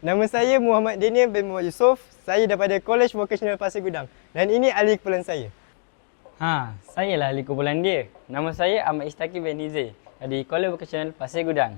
Nama saya Muhammad Daniel bin Muhammad Yusof. Saya daripada College Vocational Pasir Gudang. Dan ini ahli kumpulan saya. Saya lah ahli kumpulan dia. Nama saya Ahmad Ishtaki bin Nizir dari College Vocational Pasir Gudang.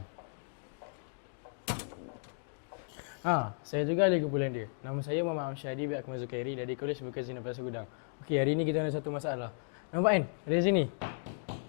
Saya juga ahli kumpulan dia. Nama saya Muhammad Amsyadi bin Akmal Zukairi dari College Vocational Pasir Gudang. Okey, hari ni kita ada satu masalah. Nampak kan? Dari sini.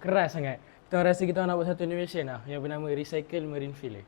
Keras sangat. Kita rasa kita nak buat satu innovation yang bernama Recycle Marine Filler.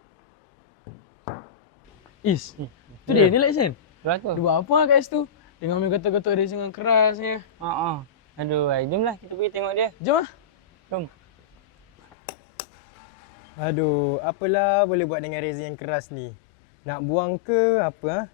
Tu dia ni lesson. Betul aku. Dia buat apa kat situ? Tengok main kotak-kotak resin dengan kerasnya. Aduh, jomlah kita pergi tengok dia. Jom lah. Jom. Aduh, apalah boleh buat dengan resin yang keras ni? Nak buang ke apa?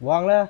Buanglah.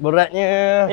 Beratnya.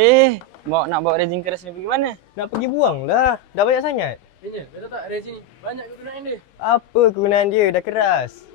Nak bawa resin keras ni pergi mana? Nak pergi buang lah. Dah banyak sangat. Daniel, kau tahu tak resin ni banyak kegunaan dia? Apa kegunaan dia? Dah keras.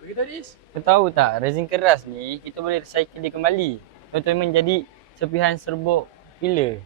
Beritahu dia Kau tahu tak, resin keras ni kita boleh recycle dia kembali. Contohnya menjadi serpihan serbuk filler.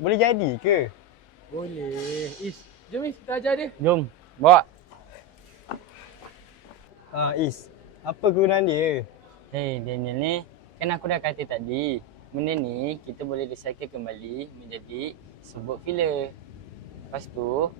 Boleh jadi ke? Boleh. Jom kita ajar dia. Jom, bawa. Apa kegunaan dia? Daniel ni, kan aku dah kata tadi, benda ni kita boleh recycle kembali menjadi serbuk filler. Lepas tu,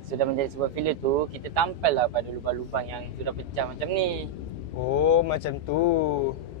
sudah menjadi sebuah filler tu, kita tampal lah pada lubang-lubang yang sudah pecah macam ni. Oh, macam tu.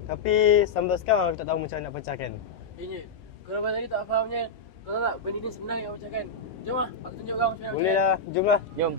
Tapi sampai sekarang aku tak tahu macam mana nak pecahkan. Daniel, kau nampak tadi tak fahamnya. Kau tahu tak, benda ni senang nak pecahkan. Jom lah, aku tunjuk kau macam mana. Boleh lah, jom lah. Jom.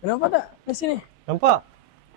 Kenapa tak resin ni? Nampak?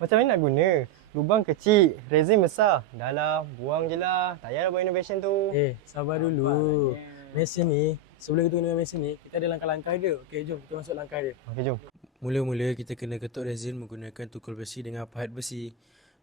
Macam mana nak guna? Lubang kecil, resin besar. Dah lah, buang je lah. Tak payahlah buat innovation tu. Sabar dulu. Mesin ni, sebelum kita guna mesin ni, kita ada langkah-langkah dia. Okey, jom kita masuk langkah dia. Okey, jom. Mula-mula kita kena ketuk resin menggunakan tukul besi dengan pahat besi.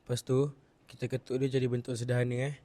Lepas tu, kita ketuk dia jadi bentuk sederhana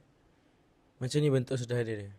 Macam ni bentuk sederhana dia.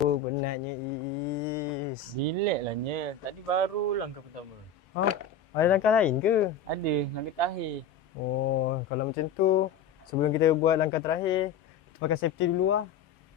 Oh, penatnya Is. Relax lah Nya. Tadi baru langkah pertama. Ada langkah lain ke? Ada, langkah terakhir. Oh, kalau macam tu, sebelum kita buat langkah terakhir, kita pakai safety dulu lah.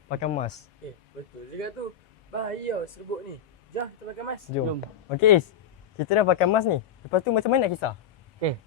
Pakai mask. Betul juga tu. Bahaya serbuk ni. Jom kita pakai mask. Jom. Okey Is, kita dah pakai mask ni. Lepas tu macam mana nak kisah?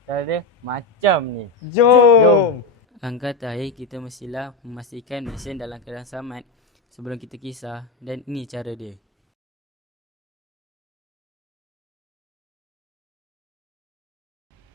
Cara dia macam ni. Jom. Langkah terakhir kita mestilah memastikan mesin dalam keadaan selamat sebelum kita kisah, dan ini cara dia.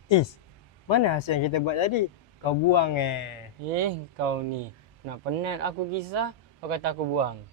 Is, mana hasil yang kita buat tadi? Kau buang Kau ni nak penat aku kisah, kau kata aku buang.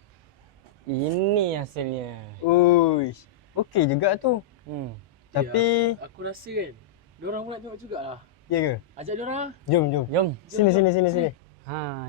Ini hasilnya. Uish, okey juga tu. Tapi Aku rasa kan, diorang pun nak tengok jugalah. ya ke? Ajak diorang. Jom. Sini.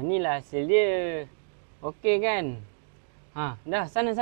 Inilah hasil dia. Okey kan? Dah sana.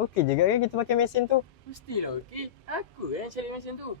Okey juga kan kita pakai mesin tu. Mestilah okey. Aku yang cari mesin tu.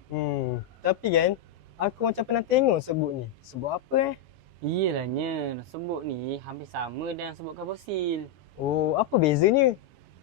Tapi kan, aku macam pernah tengok serbuk ni. Serbuk apa Iyalah Nya, serbuk ni hampir sama dengan serbuk karbosil. Oh, apa bezanya?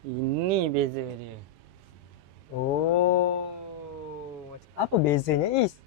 Ini beza dia. Oh, apa bezanya Is?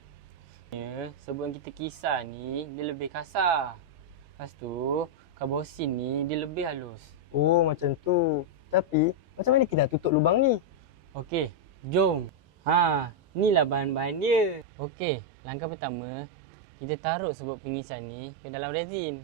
Serbuk yang kita kisar ni, dia lebih kasar. Lepas tu, karbosil ni, dia lebih halus. Oh, macam tu. Tapi, macam mana kita nak tutup lubang ni? Okey, jom. Inilah bahan-bahan dia. Okey, langkah pertama, kita taruh serbuk pengisan ni ke dalam resin.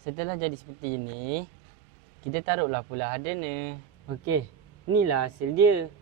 Setelah jadi seperti ini, kita taruhlah pula hardener. Okey, inilah hasil dia.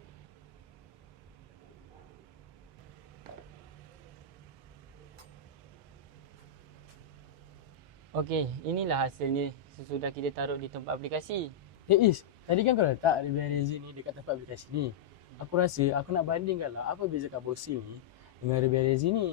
Okey, inilah hasilnya sesudah kita taruh di tempat aplikasi. Is, tadi kan kau letak lebihan resin ni dekat tempat aplikasi ni. Aku rasa aku nak bandingkan lah apa beza karbosil ni dengan lebihan resin ni.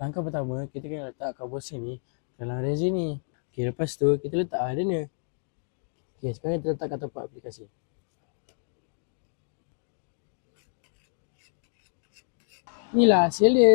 Langkah pertama, kita kena letak karbosil ni dalam resin ni. Okey, lepas tu kita letak hardener. Okey, sekarang kita letak kat tempat aplikasi. Inilah hasil dia.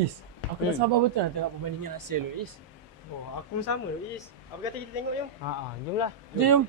Is, aku tak sabar betul nak tengok perbandingan hasil tu, Is. Oh, aku pun sama Is. Apa kata kita tengok jom? Jomlah. Jom.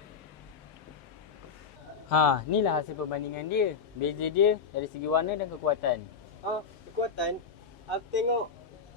Inilah hasil perbandingan dia. Beza dia dari segi warna dan kekuatan. Kekuatan. Aku tengok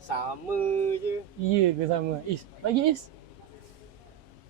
Sama je. Iya ke sama? Is, bagi Is.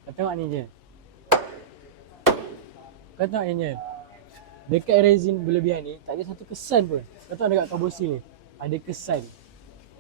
Kau tengok ni je. Kau tengok ni je. Dekat resin berlebihan ni, tak ada satu kesan pun. Kau tengok dekat karbosil ni, ada kesan.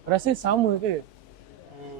Kau rasa sama ke?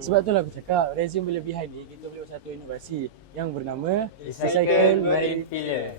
Sebab itulah aku cakap, resin berlebihan ni, kita boleh buat satu inovasi yang bernama Recycle Marine Filler.